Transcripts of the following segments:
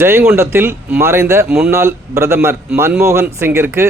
ஜெயங்கொண்டத்தில் மறைந்த முன்னாள் பிரதமர் மன்மோகன் சிங்கிற்கு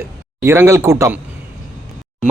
இரங்கல் கூட்டம்.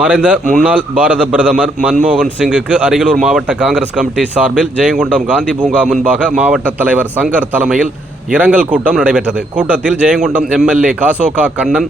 மறைந்த முன்னாள் பாரத பிரதமர் மன்மோகன் சிங்குக்கு அரியலூர் மாவட்ட காங்கிரஸ் கமிட்டி சார்பில் ஜெயங்கொண்டம் காந்தி பூங்கா முன்பாக மாவட்ட தலைவர் சங்கர் தலைமையில் இரங்கல் கூட்டம் நடைபெற்றது. கூட்டத்தில் ஜெயங்கொண்டம் எம்எல்ஏ காசோகா கண்ணன்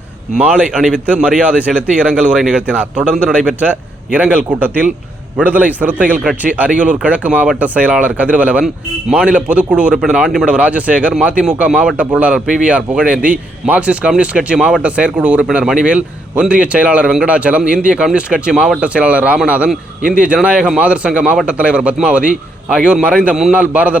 மாலை அணிவித்து மரியாதை செலுத்தி இரங்கல் உரை நிகழ்த்தினார். தொடர்ந்து நடைபெற்ற இரங்கல் கூட்டத்தில் விடுதலை சிறுத்தைகள் கட்சி அரியலூர் கிழக்கு மாவட்ட செயலாளர் கதிர்வலவன், மாநில பொதுக்குழு உறுப்பினர் ஆண்டிமடம் ராஜசேகர், மதிமுக மாவட்ட பொருளாளர் PVR புகழேந்தி, மார்க்சிஸ்ட் கம்யூனிஸ்ட் கட்சி மாவட்ட செயற்குழு உறுப்பினர் மணிவேல், ஒன்றிய செயலாளர் வெங்கடாச்சலம், இந்திய கம்யூனிஸ்ட் கட்சி மாவட்ட செயலாளர் ராமநாதன், இந்திய ஜனநாயக மாதர் சங்க மாவட்ட தலைவர் பத்மாவதி ஆகியோர் மறைந்த முன்னாள் பாரத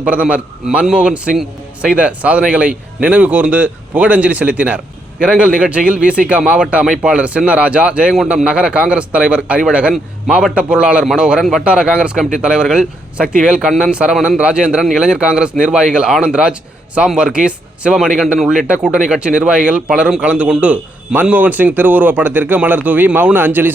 பிரதமர் மன்மோகன் சிங் செய்த சாதனைகளை நினைவு கூர்ந்து புகழஞ்சலி செலுத்தினர். இரங்கல் நிகழ்ச்சியில் VCK மாவட்ட அமைப்பாளர் சின்னராஜா, ஜெயங்கொண்டம் நகர காங்கிரஸ் தலைவர் அறிவழகன், மாவட்ட பொருளாளர் மனோகரன், வட்டார காங்கிரஸ் கமிட்டி தலைவர்கள் சக்திவேல், கண்ணன், சரவணன், ராஜேந்திரன், இளைஞர் காங்கிரஸ் நிர்வாகிகள் ஆனந்த்ராஜ், சாம் வர்கீஸ், சிவமணிகண்டன் உள்ளிட்ட கூட்டணி கட்சி நிர்வாகிகள் பலரும் கலந்து கொண்டு மன்மோகன் சிங் திருவுருவப் படத்திற்கு மலர் தூவி மௌன அஞ்சலி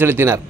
செலுத்தினர்.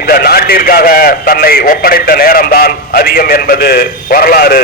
இந்த நாட்டிற்காக தன்னை ஒப்படைத்த நேரம்தான் அதிகம் என்பது வரலாறு.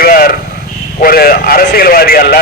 இவர் ஒரு அரசியல்வாதி அல்ல,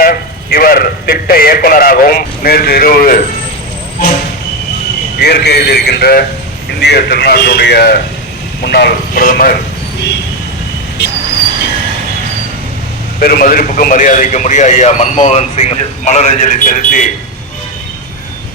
இவர் திட்ட இயக்குநராகவும் நேற்று இரவு இயற்கையில் இருக்கின்ற இந்திய திருநாட்டுடைய முன்னாள் பிரதமர் பெரும் மதிப்புக்கும் மரியாதைக்கும் உரிய ஐயா மன்மோகன் சிங் மலரஞ்சலி செலுத்தி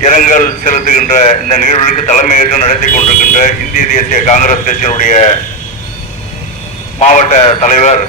இரங்கல் செலுத்துகின்ற இந்த நிகழ்வுக்கு தலைமையேற்று நடத்தி கொண்டிருக்கின்ற இந்திய தேசிய காங்கிரஸ் கட்சியினுடைய மாவட்ட தலைவர்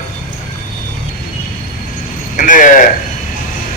இன்றைய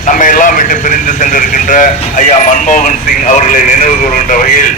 நம்மை எல்லாம் விட்டு பிரிந்து சென்றிருக்கின்ற ஐயா மன்மோகன் சிங் அவர்களை நினைவு கூறுகின்ற வகையில்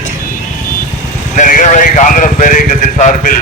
இந்த நிகழ்வை காங்கிரஸ் பேரியக்கத்தின் சார்பில்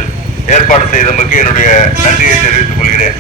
ஏற்பாடு செய்தமைக்கு என்னுடைய நன்றியை தெரிவித்துக் கொள்கிறேன்.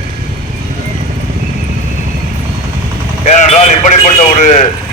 ஏனென்றால் இப்படிப்பட்ட ஒரு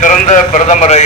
சிறந்த பிரதமரை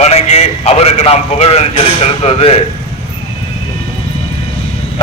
வணங்கி அவருக்கு நாம் புகழஞ்சலி செலுத்துவது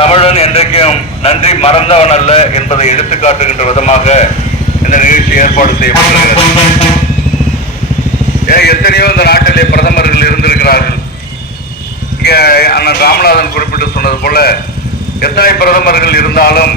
தமிழன் என்றைக்கும் நன்றி மறந்தவன் அல்ல என்பதை எடுத்துக்காட்டுகின்ற விதமாக இந்த நிகழ்ச்சி ஏற்பாடு செய்யப்பட்டிருக்கிறது. எத்தனையோ இந்த நாட்டிலே பிரதமர்கள் இருந்திருக்கிறார்கள். இங்கே அண்ணன் ராமநாதன் குறிப்பிட்டு சொன்னது போல எத்தனை பிரதமர்கள் இருந்தாலும்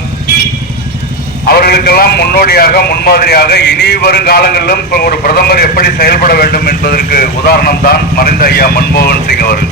அவர்களுக்கெல்லாம் முன்னோடியாக முன்மாதிரியாக இனி வரும் காலங்களிலும் ஒரு பிரதமர் எப்படி செயல்பட வேண்டும் என்பதற்கு உதாரணம் தான் மறைந்த ஐயா மன்மோகன் சிங் அவர்கள்.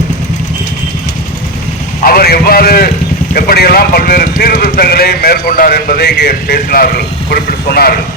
அவர் எப்படியெல்லாம் பல்வேறு சீர்திருத்தங்களை மேற்கொண்டார் என்பதை இங்கே பேசினார்கள், குறிப்பிட்டு சொன்னார்கள்.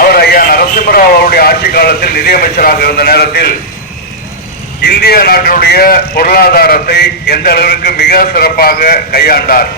அவர் ஐயா நரசிம்மராவ் அவருடைய ஆட்சி காலத்தில் நிதியமைச்சராக இருந்த நேரத்தில் இந்திய நாட்டினுடைய பொருளாதாரத்தை எந்த அளவிற்கு மிக சிறப்பாக கையாண்டார்.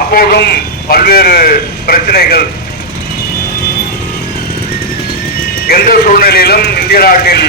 அப்போதும் பல்வேறு பிரச்சனைகள், எந்த சூழ்நிலையிலும் இந்திய நாட்டில்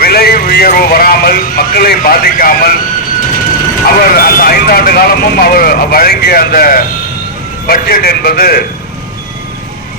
விலை உயர்வு வராமல் மக்களை பாதிக்காமல் அவர் அந்த 5 ஆண்டு காலமும் அவர் வழங்கிய அந்த பட்ஜெட் என்பது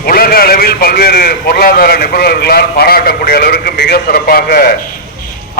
உலக அளவில் பல்வேறு பொருளாதார நிபுணர்களால் பாராட்டக்கூடிய அளவிற்கு மிக சிறப்பாக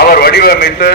அவர் வடிவமைத்து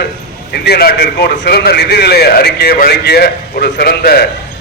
இந்திய நாட்டிற்கு ஒரு சிறந்த நிதிநிலை அறிக்கையை வழங்கிய ஒரு சிறந்த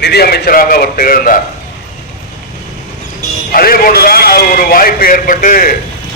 நிதி அமைச்சராக அவர் திகழ்ந்தார். அதே போன்றுதான் அது ஒரு வாய்ப்பு ஏற்பட்டு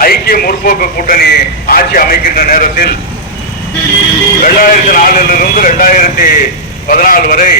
ஐக்கிய முற்போக்கு கூட்டணி ஆட்சி அமைக்கின்ற நேரத்தில் 2004 2014 வரை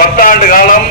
10 ஆண்டு காலம்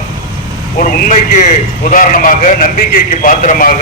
ஒரு உண்மைக்கு உதாரணமாக, நம்பிக்கைக்கு பாத்திரமாக,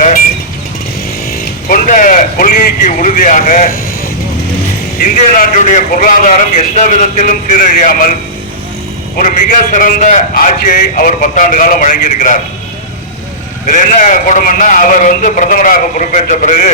கொண்ட கொள்கைக்கு உறுதியாக இந்திய நாட்டுடைய பொருளாதாரம் எந்த விதத்திலும் சீரழியாமல் ஒரு மிக சிறந்த ஆட்சியை அவர் 10 ஆண்டு காலம் வழங்கியிருக்கிறார். இது என்ன கொடுமைன்னா, அவர் பிரதமராக பொறுப்பேற்ற பிறகு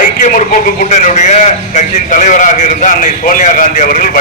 ஐக்கிய முற்போக்கு கூட்டணியுடைய கட்சியின் தலைவராக இருந்த அன்னை சோனியா காந்தி அவர்கள்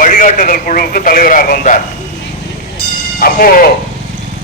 வழிகாட்டுதல் குழுவுக்கு தலைவராக வந்தார். அப்போ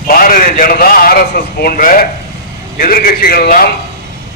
பாரதிய ஜனதா, RSS போன்ற எதிர்கட்சிகள் எல்லாம்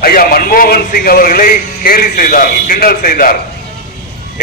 ஐயா மன்மோகன் சிங் அவர்களை கேலி செய்தார்கள், கிண்டல் செய்தார்.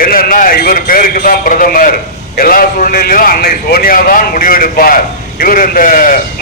என்னன்னா, இவர் பேருக்கு தான் பிரதமர், எல்லா சூழ்நிலையிலும் அன்னை சோனியா தான் முடிவெடுப்பார், இவர் இந்த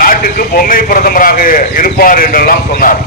நாட்டுக்கு பொம்மை பிரதமராக இருப்பார் என்றெல்லாம் சொன்னார்.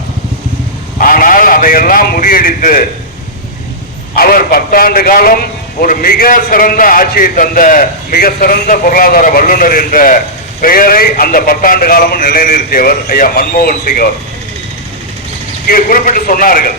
ஆனால் அதையெல்லாம் முறியடித்து அவர் 10 ஆண்டு காலம் ஒரு மிக சிறந்த ஆட்சியை தந்த மிக சிறந்த பொருளாதார வல்லுநர் என்ற பெயரை அந்த 10 ஆண்டு காலமும் நிலைநிறுத்தியவர் ஐயா மன்மோகன் சிங் அவர். இங்கே குறிப்பிட்டு சொன்னார்கள்,